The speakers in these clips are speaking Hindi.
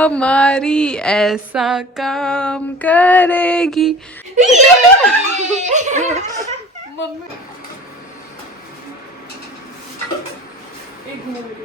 हमारी ऐसा काम करेगी। मम्मी एक minute.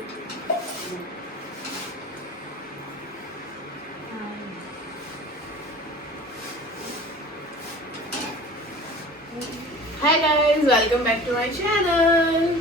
Hi guys, welcome back to my channel.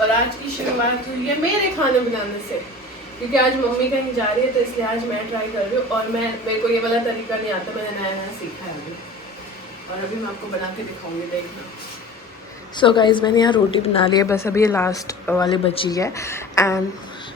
और आज की शुरुआत हुई है मेरे खाने बनाने से, क्योंकि आज मम्मी कहीं जा रही है तो इसलिए आज मैं ट्राई कर रही हूँ। और मेरे को ये वाला तरीका नहीं आता, मैंने नया नया सीखा है अभी, और अभी मैं आपको बना के दिखाऊंगी, देखना। सो गाइस, मैंने यहाँ रोटी बना ली है, बस अभी ये लास्ट वाली बची है। एंड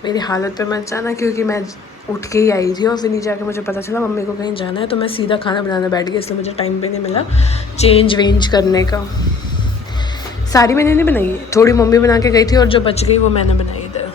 मेरी हालत पे मत जाना, क्योंकि मैं उठ के ही आई थी और फिर नीचे आके मुझे पता चला मम्मी को कहीं जाना है, तो मैं सीधा खाना बनाने बैठ गई, इसलिए मुझे टाइम पे नहीं मिला चेंज वेंज करने का। सारी मैंने नहीं बनाई है, थोड़ी मम्मी बना के गई थी और जो बच गई वो मैंने बनाई इधर।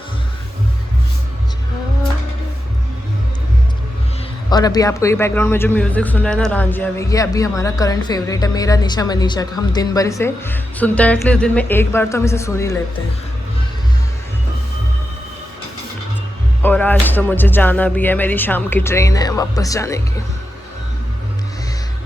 और अभी आपको ये बैकग्राउंड में जो म्यूज़िक सुन रहा है ना, रांझिया वे, ये अभी हमारा करंट फेवरेट है, मेरा निशा मनीषा का। हम दिन भर इसे सुनते हैं, एटलीस्ट दिन में एक बार तो हम इसे सुन ही लेते हैं। और आज तो मुझे जाना भी है, मेरी शाम की ट्रेन है वापस जाने की।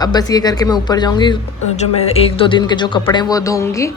अब बस ये करके मैं ऊपर जाऊंगी, जो मैं 1-2 दिन के जो कपड़े हैं वो धोऊंगी,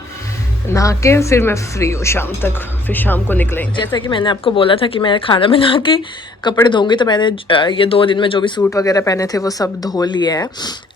नहा के फिर मैं फ्री हूँ शाम तक, फिर शाम को निकलेंगे। जैसा कि मैंने आपको बोला था कि मैं खाना बना के कपड़े धोऊंगी, तो मैंने ये 2 दिन में जो भी सूट वगैरह पहने थे वो सब धो लिए हैं।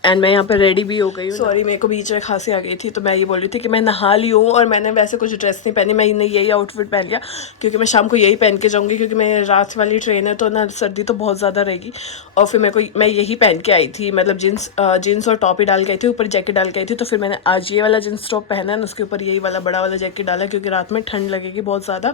एंड मैं यहाँ पे रेडी भी हो गई हूँ। सॉरी, मेरे को बीच में खांसी आ गई थी, तो मैं ये बोल रही थी कि मैं नहा ली हूँ और मैंने वैसे कुछ ड्रेस नहीं पहनी, मैंने यही आउटफिट पहन लिया, क्योंकि मैं शाम को यही पहन के जाऊँगी, क्योंकि मैं रात वाली ट्रेन है तो ना सर्दी तो बहुत ज़्यादा रहेगी। और फिर मैं यही पहन के आई थी, मतलब जीन्स और टॉप ही डाल के आई थी, ऊपर जैकेट डाल के आई थी। तो फिर मैंने आज ये वाला जीन्स टॉप पहना है, उसके ऊपर यही वाला बड़ा वाला जैकेट डाला, क्योंकि रात में ठंड लगेगी बहुत ज़्यादा,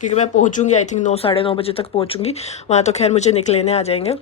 क्योंकि मैं पहुँचूँगी आई थिंक 9-9:30 बजे तक पहुँचूँगी वहाँ। तो खैर मुझे निकलेने आ जाएंगे,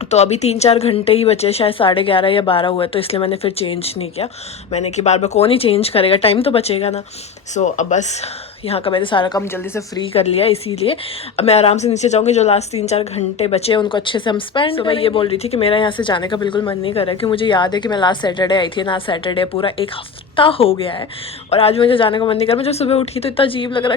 तो अभी 3-4 घंटे ही बचे, शायद 11:30 या 12 हुए, तो इसलिए मैंने फिर चेंज नहीं किया। मैंने कि बार बार कौन ही चेंज करेगा, टाइम तो बचेगा ना। सो अब बस यहाँ का मैंने सारा काम जल्दी से फ्री कर लिया, इसीलिए अब मैं आराम से नीचे जाऊँगी। जो लास्ट 3-4 घंटे बचे हैं उनको अच्छे से हम स्पेंड करेंगे। मैं ये बोल रही थी कि मेरा यहाँ से जाने का बिल्कुल मन नहीं कर रहा है, क्योंकि मुझे याद है कि मैं लास्ट सैटरडे आई थी ना, सैटरडे पूरा 1 हफ्ता हो गया है, और आज मुझे जाने का मन नहीं कर रहा। मुझे सुबह उठी तो इतना अजीब लग रहा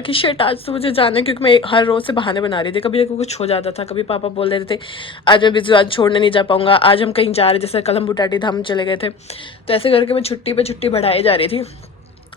कि शिट, आज तो मुझे जाना है, क्योंकि मैं हर रोज़ से बहाने बना रही थी। कभी कुछ हो जाता था, कभी पापा बोल देते थे आज मैं बिजू, आज छोड़ने नहीं जा पाऊँगा, आज हम कहीं जा रहे, जैसे कल हम बुटाटी धाम चले गए थे। तो ऐसे करके मैं छुट्टी पे छुट्टी बढ़ाई जा रही थी,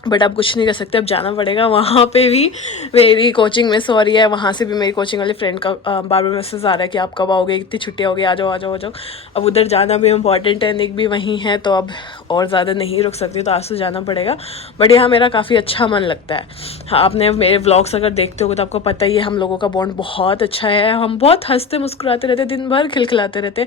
बट अब कुछ नहीं कर सकते, अब जाना पड़ेगा। वहाँ पे भी मेरी कोचिंग मिस हो रही है, वहाँ से भी मेरी कोचिंग वाली फ्रेंड का बार बार मैसेज आ रहा है कि आप कब आओगे, इतनी छुट्टियाँ हो गई, आ जाओ आ जाओ आ जाओ। अब उधर जाना भी इम्पॉर्टेंट है, निक भी वहीं है, तो अब और ज़्यादा नहीं रुक सकती, तो आज तो जाना पड़ेगा। बट यहाँ मेरा काफ़ी अच्छा मन लगता है। हाँ, आपने मेरे व्लॉग्स अगर देखते हो तो आपको पता ही है, हम लोगों का बॉन्ड बहुत अच्छा है, हम बहुत हंसते मुस्कुराते रहते, दिन भर खिलखिलाते रहते,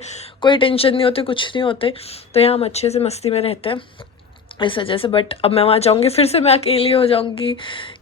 कोई टेंशन नहीं होती, कुछ नहीं होते। तो यहाँ हम अच्छे से मस्ती में रहते हैं इस वजह से। बट अब मैं वहाँ जाऊँगी फिर से मैं अकेली हो जाऊँगी,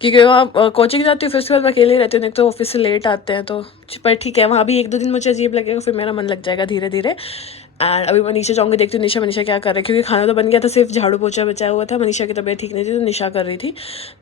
क्योंकि वहाँ कोचिंग जाती हूँ, फिर उसके बाद मैं अकेली रहती हूँ, नहीं तो ऑफिस से लेट आते हैं। तो पर ठीक है, वहाँ भी 1-2 दिन मुझे अजीब लगेगा, फिर मेरा मन लग जाएगा धीरे धीरे। एंड अभी मैं नीचे जाऊँगी, देखती हूँ निशा मनीषा क्या कर रहे हैं, क्योंकि खाना तो बन गया था, सिर्फ झाड़ू पोछा बचाया हुआ था। मनीषा की तबीयत ठीक नहीं थी तो निशा कर रही थी।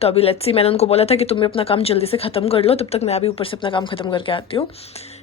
तो अभी लेट्स सी, मैंने उनको बोला था कि तुम अपना काम जल्दी से ख़त्म कर लो, तब तक मैं अभी ऊपर से अपना काम ख़त्म करके आती हूँ।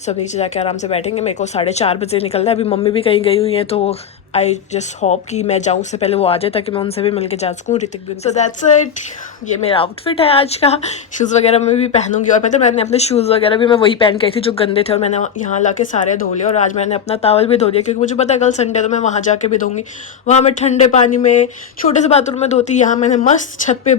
सब नीचे जाके आराम से बैठेंगे। मेरे को 4:30 बजे निकलना है, अभी मम्मी भी कहीं गई हुई है, तो आई जस्ट होप कि मैं जाऊँ उससे पहले वो आ जाए, ताकि मैं उनसे भी मिलके जा सकूँ, ऋतिक भी। सो दैट्स इट, ये मेरा आउटफिट है आज का। शूज़ वगैरह मैं भी पहनूंगी, और पता है मैंने अपने शूज़ वगैरह भी मैं वही पहन के आई थी जो गंदे थे, और मैंने यहाँ ला के सारे धो लिए। और आज मैंने अपना टॉवल भी धो दिया, क्योंकि मुझे पता है कल संडे तो मैं वहाँ जाके भी धोऊंगी। वहाँ मैं ठंडे पानी में छोटे से बाथरूम में धोती, यहाँ मैंने मस्त छत पे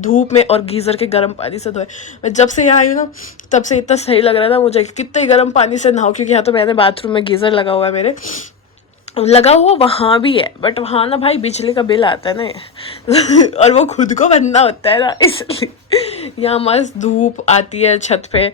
धूप में और गीज़र के गर्म पानी से धोए। मैं जब से यहाँ आई हूँ ना, तब से इतना सही लग रहा था मुझे कि कितने गर्म पानी से नहाओ, क्योंकि यहाँ तो मैंने बाथरूम में गीज़र लगा हुआ है, मेरे लगा हुआ वहाँ भी है, बट वहाँ ना भाई बिजली का बिल आता है ना और वो खुद को बनना होता है ना, इसलिए यहाँ मस्त धूप आती है छत पे,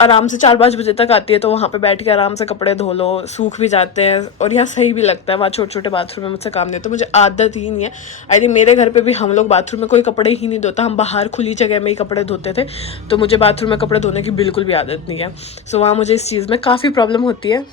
आराम से 4-5 बजे तक आती है, तो वहाँ पे बैठ के आराम से कपड़े धो लो, सूख भी जाते हैं, और यहाँ सही भी लगता है। वहाँ छोटे छोटे बाथरूम में मुझसे काम नहीं होता, मुझे आदत ही नहीं है। आई थिंक मेरे घर पर भी हम लोग बाथरूम में कोई कपड़े ही नहीं धोता, हम बाहर खुली जगह में ही कपड़े धोते थे, तो मुझे बाथरूम में कपड़े धोने की बिल्कुल भी आदत नहीं है। सो वहाँ मुझे इस चीज़ में काफ़ी प्रॉब्लम होती है।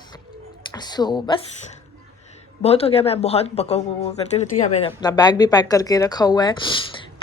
सो बस बहुत हो गया, मैं बहुत बकवास करती रहती हूँ। मैंने अपना बैग भी पैक करके रखा हुआ है,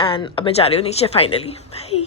एंड अब मैं जा रही हूँ नीचे फाइनली, बाय।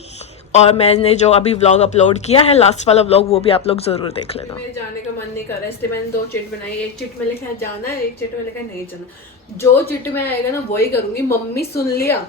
और मैंने जो अभी व्लॉग अपलोड किया है, लास्ट वाला व्लॉग, वो भी आप लोग ज़रूर देख लेना। मेरे जाने का मन नहीं कर रहा है, इसलिए मैंने 2 चिट बनाई। एक चिट में लिखा है जाना है, एक चिट में लिखा है नहीं जाना। जो चिट में आएगा ना वही करूँगी। मम्मी सुन लिया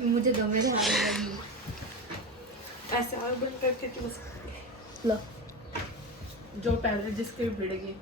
मुझे दो मेरे हाथ में ऐसे और बंद करके लो। जो पहले जिसके भिड़ेगी।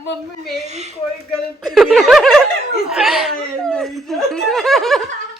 मम्मी मेरी कोई गलती नहीं है।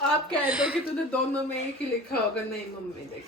आप कह दो कि तूने दोनों में एक ही लिखा होगा। नहीं मम्मी देख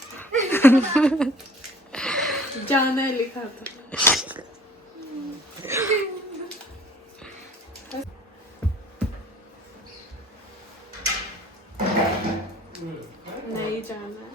जाना है लिखा था। नहीं जाना है।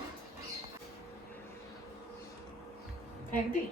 फेंक दी।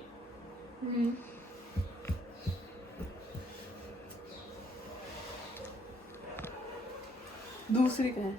दूसरी कहाँ है?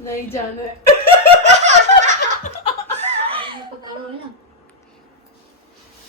नहीं जाना है।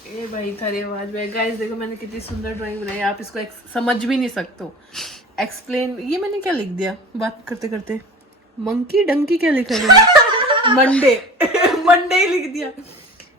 ये भाई थारी आवाज में। गाइस देखो मैंने कितनी सुंदर ड्राइंग बनाई। आप इसको समझ भी नहीं सकते हो। एक्सप्लेन। ये मैंने क्या लिख दिया बात करते करते? मंकी डंकी क्या लिखा है? मंडे। मंडे ही लिख दिया।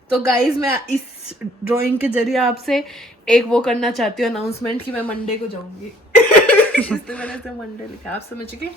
तो गाइस मैं इस ड्राइंग के जरिए आपसे एक वो करना चाहती हूँ अनाउंसमेंट कि मैं मंडे को जाऊंगी। इसलिए मैंने इसे मंडे लिखा। आप समझ गए?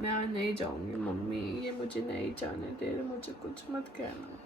मैं आज नहीं जाऊंगी मम्मी, ये मुझे नहीं जाने दे रहे, मुझे कुछ मत कहना।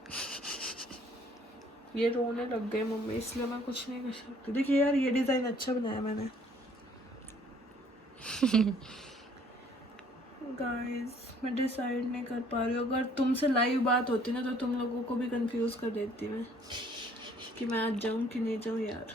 ये रोने लग गए मम्मी, इसलिए मैं कुछ नहीं कर सकती। देखिए यार ये डिजाइन अच्छा बनाया मैंने। गाइस मैं डिसाइड नहीं कर पा रही हूँ। अगर तुमसे लाइव बात होती ना तो तुम लोगों को भी कंफ्यूज कर देती मैं कि मैं आज जाऊँ कि नहीं जाऊँ यार।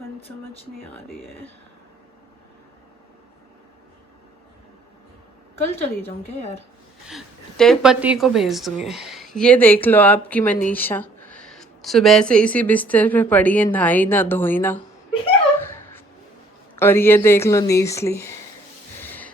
पर समझ नहीं आ रही है। कल चली जाऊँ क्या यार? तेरे पति को भेज दूंगी। ये देख लो आपकी मनीषा सुबह से इसी बिस्तर पे पड़ी है, नहाई ना धोई ना। और ये देख लो नीसली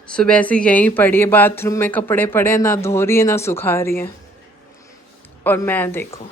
सुबह से यहीं पड़ी है, बाथरूम में कपड़े पड़े, ना धो रही है ना सुखा रही है। और मैं देखो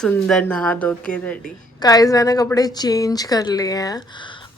सुंदर नहा धो के रेडी। गाइस मैंने कपड़े चेंज कर लिए हैं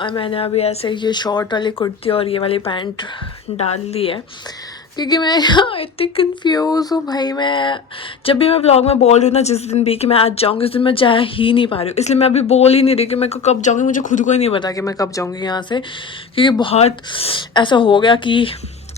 और मैंने अभी ऐसे ये शॉर्ट वाली कुर्ती और ये वाली पैंट डाल ली है क्योंकि मैं यहाँ इतनी कंफ्यूज हूँ भाई। मैं जब भी मैं व्लॉग में बोल रही हूँ ना जिस दिन भी कि मैं आज जाऊँगी उस दिन मैं जा ही नहीं पा रही हूँ। इसलिए मैं अभी बोल ही नहीं रही कि मैं कब जाऊँगी। मुझे खुद को ही नहीं पता कि मैं कब जाऊँगी यहाँ से, क्योंकि बहुत ऐसा हो गया कि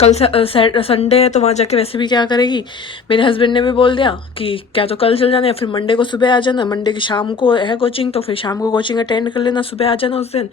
कल संडे है तो वहाँ जाके वैसे भी क्या करेगी। मेरे हस्बैंड ने भी बोल दिया कि क्या तो कल चल जाना या फिर मंडे को सुबह आ जाना। मंडे की शाम को है कोचिंग तो फिर शाम को कोचिंग अटेंड कर लेना, सुबह आ जाना उस दिन।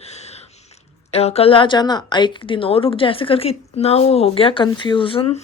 कल आ जाना, एक दिन और रुक जा। ऐसे करके इतना वो हो गया कन्फ्यूज़न।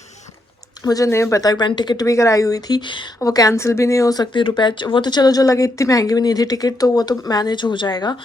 मुझे नहीं पता। मैंने टिकट भी कराई हुई थी, वो कैंसिल भी नहीं हो सकती। रुपए वो तो चलो जो लगे इतनी महंगी भी नहीं थी टिकट, तो वो तो मैनेज हो जाएगा।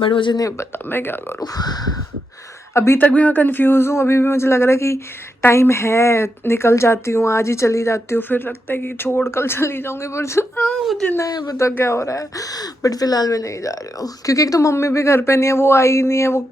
बट मुझे नहीं पता मैं क्या करूँ। अभी तक भी मैं कंफ्यूज हूँ। अभी भी मुझे लग रहा है कि टाइम है, निकल जाती हूँ, आज ही चली जाती हूँ। फिर लगता है कि छोड़ कल चली जाऊँगी, पर मुझे नहीं पता क्या हो रहा है। बट फिलहाल मैं नहीं जा रही हूँ क्योंकि एक तो मम्मी भी घर पे नहीं है, वो आई नहीं है। वो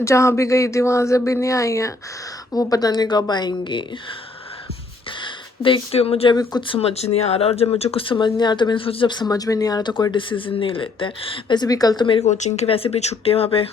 जहाँ भी गई थी वहाँ से भी नहीं आई है। वो पता नहीं कब आएंगी। देखती हूँ। मुझे अभी कुछ समझ नहीं आ रहा, और जब मुझे कुछ समझ नहीं आ रहा तो मैंने सोचा जब समझ में नहीं आ रहा तो कोई डिसीजन नहीं लेते हैं। वैसे भी कल तो मेरी कोचिंग की वैसे भी छुट्टी है, वहाँ पे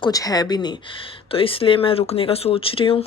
कुछ है भी नहीं, तो इसलिए मैं रुकने का सोच रही हूँ।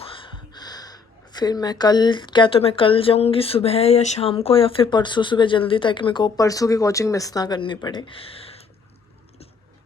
फिर मैं कल क्या तो मैं कल जाऊँगी सुबह या शाम को, या फिर परसों सुबह जल्दी, ताकि मेरे को परसों की कोचिंग मिस ना करनी पड़े।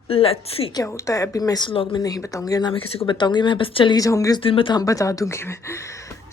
लेट्स सी क्या होता है। अभी मैं इस व्लॉग में नहीं बताऊँगी, ना मैं किसी को बताऊँगी। मैं बस चली जाऊँगी उस दिन बता दूँगी मैं।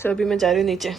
सो अभी मैं जा रही हूँ नीचे।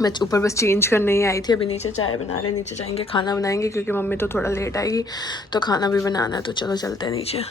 मैं ऊपर बस चेंज करने ही आई थी। अभी नीचे चाय बना रहे, नीचे जाएंगे खाना बनाएंगे क्योंकि मम्मी तो थोड़ा लेट आएगी तो खाना भी बनाना है। तो चलो चलते हैं नीचे।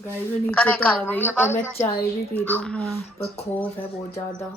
गाइस मैं नीचे तो आ गई और मैं चाय भी पी रही हूँ, पर खौफ है बहुत ज़्यादा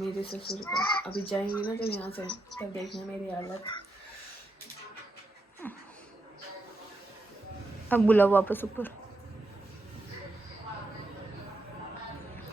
मेरे ससुर का। अभी जाएंगी ना जब यहाँ से तब देखना मेरी हालत। अब बुलाओ वापस ऊपर।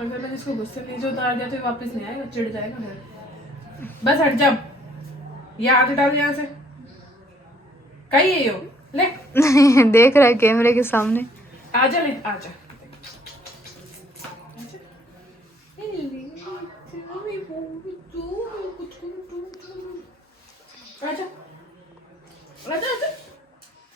अगर मैंने इसको गुस्से में जो उतार दिया तो वापस नहीं आएगा, चिढ़ जाएगा फिर। बस हट जा, ये हाथ हटा दे यहाँ से। कहीं है यो ले। देख रहा है कैमरे के सामने। आजा ले आजा।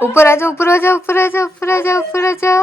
ऊपर आजा, ऊपर आजा, ऊपर आजा, ऊपर आजा, ऊपर आजा,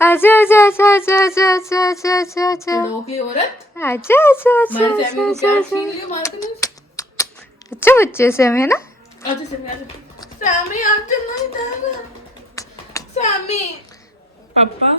आजा, आजा, आजा, आजा, आजा, आजा, आजा, आजा, आजा, की औरत आजा, आजा, आजा, हमारी फैमिली को आजा, प्यार आजा, छीन लियो, मार के नहीं। अच्छे बच्चे से हम है ना। आजा सैमी आजा। सैमी आ चलना इधर। सैमी पापा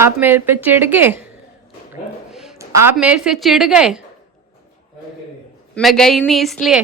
आप मेरे पे चिढ़ गए। आप मेरे से चिढ़ गए। मैं गई नहीं इसलिए।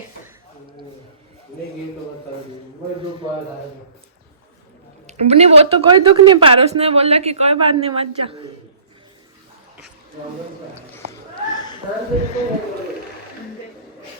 नहीं वो तो कोई दुख नहीं पा रहा, उसने बोला कि कोई बात नहीं मत जा।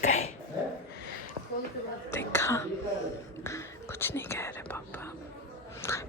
गए। देखा कुछ नहीं कह रहे पापा,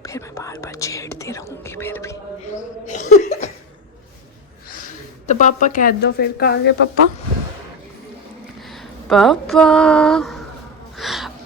फिर मैं बार बार छेड़ती रहूंगी फिर भी। तो पापा कह दो फिर, कहाँ गए पापा? पापा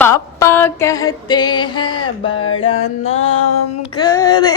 पापा कहते हैं बड़ा नाम करे,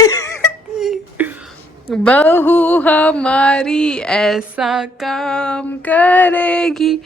बहू हमारी ऐसा काम करेगी,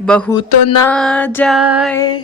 बहू तो ना जाए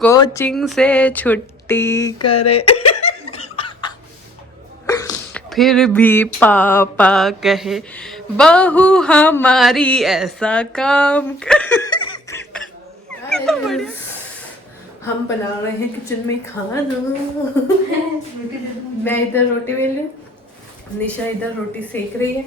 कोचिंग से छुट्टी करे। फिर भी पापा कहे बहू हमारी ऐसा काम करे। हम बना रहे हैं किचन में खाना। मैं इधर रोटी बेल रही हूँ, निशा इधर रोटी सेक रही है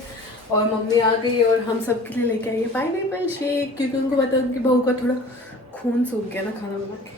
और मम्मी आ गई है और हम सबके लिए लेके आई है पाइनएप्पल शेक, क्योंकि उनको पता है उनकी बहू का थोड़ा खून सूख गया ना खाना बना के।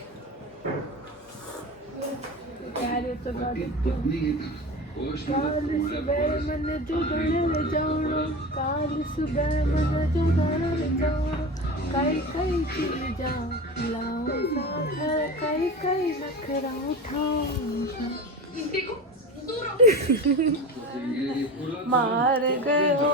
मार गए हो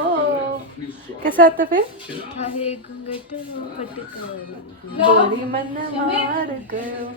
कैसा आता फिर गोरी मन मार गयो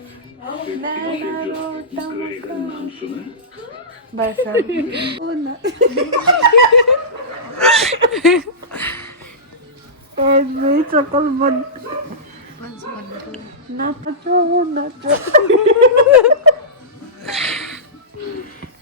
नैना रोटा बस मेरी शकल बंद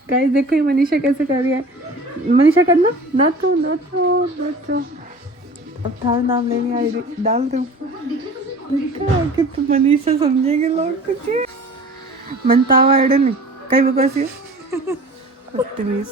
गाइस देखो ये मनीषा कैसे कर रही है। मनीषा करना नाचो नाचो नाचो। अब थारा नाम लेनी आई डाल दूं कि तुम मनीषा समझेंगे लोग कुछ मनतावा एडे नहीं कई बकवासी बदतमीज।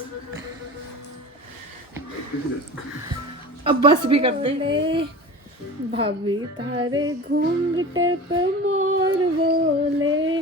अब बस भी कर दे। भाभी तारे घूंघटे पे मोर बोले,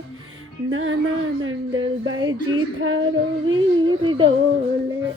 नाना नंदल बाई जी थारो वीर डोले।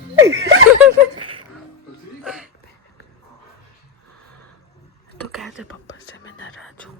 तो कह दे पापा से मैं नाराज हूँ,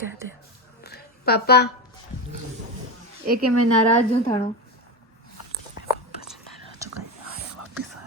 कह दे पापा एक मैं नाराज हूँ थानो। पापा से नाराज हो गई वापिस आ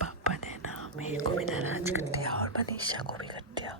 पापा ने ना मेरे को भी नाराज कर दिया और मनीषा को भी कर दिया।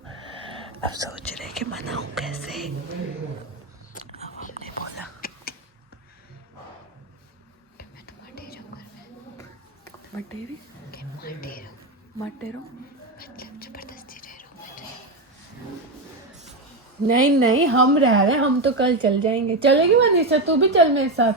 अब सोच रहे कि मनाऊं कैसे। अब हमने बोला मटेरी मटेरो मतलब जबरदस्ती रह नहीं नहीं हम रह रहे, हम तो कल चल जाएंगे। चलेगी मनीषा तू भी चल मेरे साथ।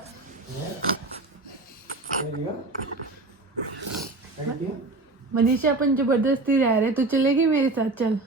मनीषा अपन जबरदस्ती रह रहे, तू चलेगी मेरे साथ चल।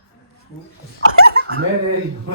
मैं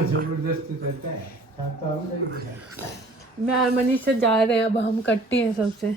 जबरदस्ती करता है तो हम नहीं। मैं और मनीषा जा रहे हैं, अब हम कट्टी हैं सबसे।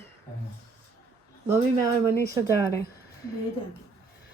मम्मी मैं और मनीषा जा रहे हैं। ले जाके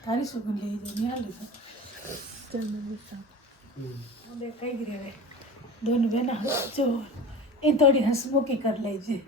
तारी सुगन ले जानी हाल है चल मनीषा दे कई गिरे वे दोनों बहना जो इन थोड़ी हंसमुखी कर लीजिए।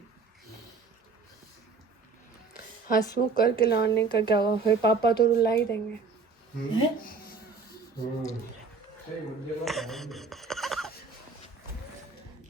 हंसमुख करके लाने का क्या हुआ, फिर पापा तो रुला ही देंगे।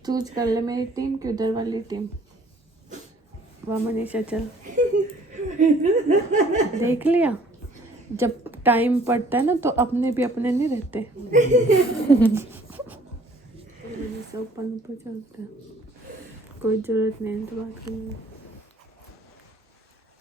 चूज कर ले मेरी टीम की उधर वाली टीम। वाह मनीषा चल। देख लिया जब टाइम पड़ता है ना तो अपने भी अपने नहीं रहते। मनीषा ऊपर ऊपर चलता है, कोई जरूरत नहीं है तो बात करने की।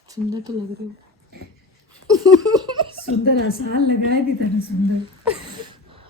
सुंदर तो लग रही है। सुंदर आसान लगाए भी था सुंदर।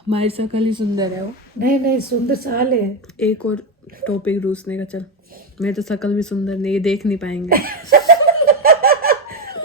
हमारी शकल ही सुंदर है वो। नहीं नहीं सुंदर साल है। एक और टॉपिक रूसने का चल। मेरी तो शकल भी सुंदर नहीं, ये देख नहीं पाएंगे।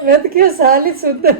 मैं तो क्या साल ही सुंदर।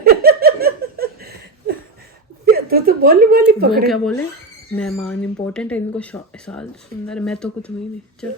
तो बोली बोली वो पकड़े। क्या बोले, मेहमान इम्पोर्टेंट है, इनको साल सुंदर है। मैं तो कुछ हुई नहीं। चल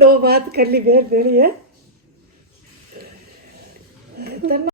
2 बात कर ली, बेर बेड़ी है।